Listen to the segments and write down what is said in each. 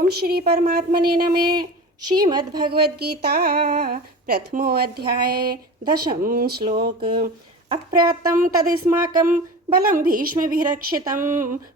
ओम श्री परमात्मने नमः। श्रीमद्भगवद्गीता प्रथमो अध्याय दशम श्लोक। अप्रयाप्तं तदस्माकं बलं भीष्मभिरक्षितं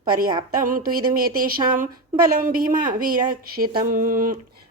पर्याप्तं तु इदमेतेषां बलं भीमाभिरक्षितम्।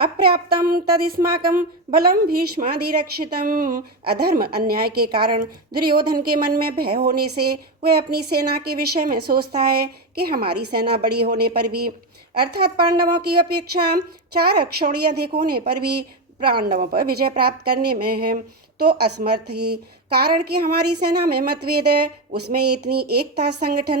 अपर्याप्तं तदस्माकं बलं भीष्मादिरक्षितम्। अधर्म अन्याय के कारण दुर्योधन के मन में भय होने से वह अपनी सेना के विषय में सोचता है कि हमारी सेना बड़ी होने पर भी, अर्थात पांडवों की अपेक्षा 4 अक्षौणी अधिक होने पर भी पांडवों पर विजय प्राप्त करने में है तो असमर्थ ही। कारण कि हमारी सेना में मतभेद है, उसमें इतनी एकता, संगठन,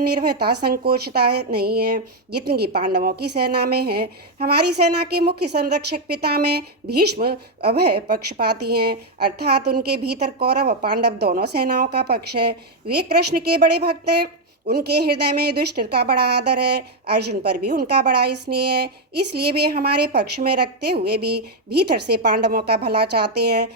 निर्भयता, संकोचता नहीं है जितनी कि पांडवों की सेना में है। हमारी सेना के मुख्य संरक्षक पिता में भीष्म अभय पक्षपाती हैं, अर्थात उनके भीतर कौरव और पांडव दोनों सेनाओं का पक्ष है। वे कृष्ण के बड़े भक्त हैं, उनके हृदय में युधिष्ठिर का बड़ा आदर है, अर्जुन पर भी उनका बड़ा स्नेह है, इसलिए वे हमारे पक्ष में रखते हुए भी भीतर से पांडवों का भला चाहते हैं।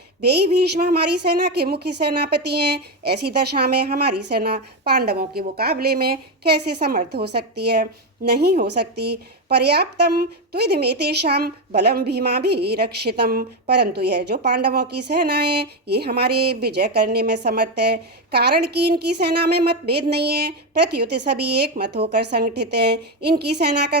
वे ही भीष्म हमारी सेना के मुख्य सेनापति हैं। ऐसी दशा में हमारी सेना पांडवों के मुकाबले में कैसे समर्थ हो सकती है? नहीं हो सकती। पर्याप्तम त्विदमेतेषां बलम भीमाभिरक्षितम। परंतु यह जो पांडवों की सेना है ये हमारे विजय करने में समर्थ है, कारण कि इनकी सेना में मतभेद नहीं है, प्रत्युत सभी एक मत होकर संगठित हैं। इनकी सेना का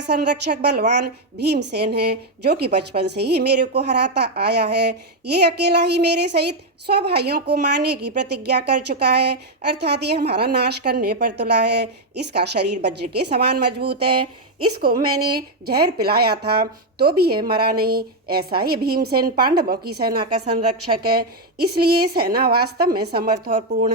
संरक्षक बलवान भीमसेन है, जो कि बचपन से ही मेरे को हराता आया है। ये अकेला ही मेरे सहित 100 भाइयों को मारने की प्रतिज्ञा कर चुका है, अर्थात ये हमारा नाश करने पर तुला है। इसका शरीर वज्र के समान मजबूत है, इसको मैंने जहर पिलाया था तो भी ये मरा नहीं। ऐसा ही भीमसेन पांडवों की सेना का संरक्षक है, इसलिए सेना वास्तव में समर्थ और पूर्ण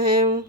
है।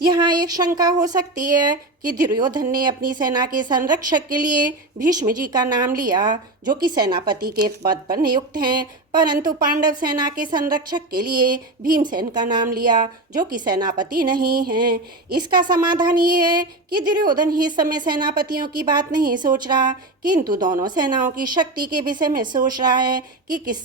यहाँ एक शंका हो सकती है कि दुर्योधन ने अपनी सेना के संरक्षक के लिए भीष्म जी का नाम लिया, जो कि सेनापति के पद पर नियुक्त हैं, परंतु पांडव सेना के संरक्षक के लिए भीमसेन का नाम लिया, जो कि सेनापति नहीं हैं। इसका समाधान ये है कि दुर्योधन ही इस समय सेनापतियों की बात नहीं सोच रहा, किंतु दोनों सेनाओं की शक्ति के विषय में सोच रहा है कि किस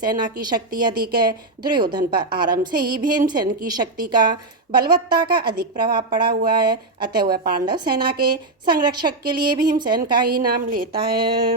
सेना की शक्ति अधिक है। दुर्योधन पर आरंभ से ही भीमसेन की शक्ति का, बलवत्ता का अधिक प्रभाव पड़ा हुआ है, अतः वह पांडव सेना के संरक्षक के लिए भीमसेन का ही नाम लेता है।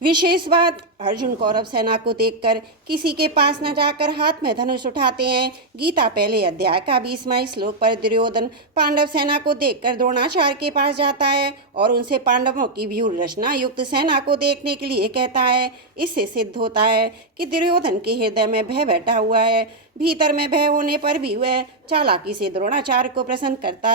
विशेष बात, अर्जुन कौरव सेना को देखकर किसी के पास न जाकर हाथ में धनुष उठाते हैं। गीता पहले अध्याय का 20वां श्लोक पर दुर्योधन पांडव सेना को देखकर द्रोणाचार्य के पास जाता है और उनसे पांडवों की व्यूह रचना युक्त सेना को देखने के लिए कहता है। इससे सिद्ध होता है कि दुर्योधन के हृदय में भय बैठा हुआ है। भीतर में भय होने पर भी वह चालाकी से द्रोणाचार्य को प्रसन्न करता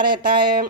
रहता है,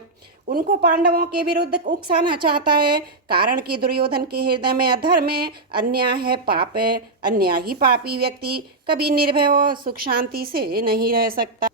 उनको पांडवों के विरुद्ध उकसाना चाहता है, कारण कि दुर्योधन के हृदय में अधर्म है, अन्याय है, पाप है। अन्याय ही पापी व्यक्ति कभी निर्भय और सुख शांति से नहीं रह सकता,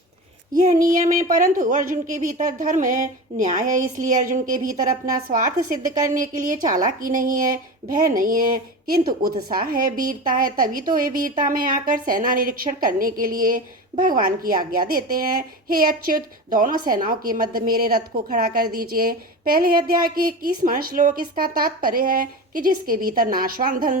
यह नियम है। परंतु अर्जुन के भीतर धर्म है, न्याय है, इसलिए अर्जुन के भीतर अपना स्वार्थ सिद्ध करने के लिए चालाकी नहीं है, भय नहीं है, किंतु उत्साह है, वीरता है। तभी तो ये वीरता में आकर सेना निरीक्षण करने के लिए भगवान की आज्ञा देते हैं। हे अच्युत, दोनों सेनाओं के मध्य मेरे रथ को खड़ा कर दीजिए। पहले अध्याय की 21वां श्लोक इसका तात्पर्य है कि जिसके भीतर नाशवान धन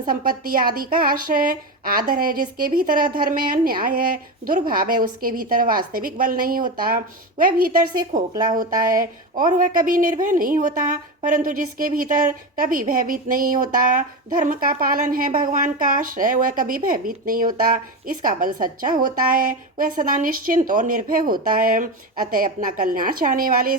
संपत्ति आदि का आश्रय आदर है, जिसके भीतर अधर्म है, अन्याय है, दुर्भाव है, उसके भीतर वास्तविक बल नहीं होता, वह भीतर से खोखला होता है और वह कभी निर्भय नहीं होता। परंतु जिसके भीतर कभी भयभीत नहीं होता, धर्म का पालन है, भगवान का आश्रय, वह कभी भयभीत नहीं होता, इसका बल सच्चा होता है, वह सदा निश्चिंत और निर्भय होता है। अतः अपना कल्याण चाहने वाले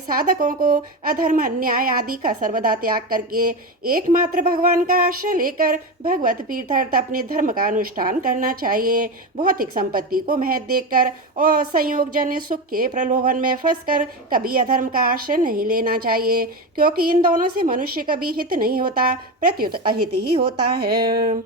साधकों को अधर्म, अन्याय आदि का सर्वदा त्याग करके एकमात्र भगवान का आश्रय लेकर भगवत प्रीत्यर्थ अपने धर्म का अनुष्ठान करना चाहिए। भौतिक संपत्ति को महत्व देकर और संयोगजन्य सुख के प्रलोभन में फंसकर कभी अधर्म का आश्रय नहीं लेना चाहिए, क्योंकि इन दोनों से मनुष्य कभी हित नहीं होता, प्रत्युत अहित ही होता है।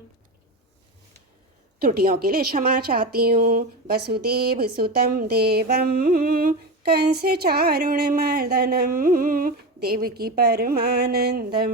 त्रुटियों के लिए क्षमा चाहती हूँ। वसुदेव सुतम देवम कंस चारुण मर्दनम देवकी परमानंदम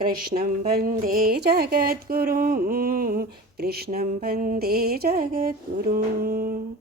कृष्णं वंदे जगद्गुरुं कृष्णं वंदे जगद्गुरुं।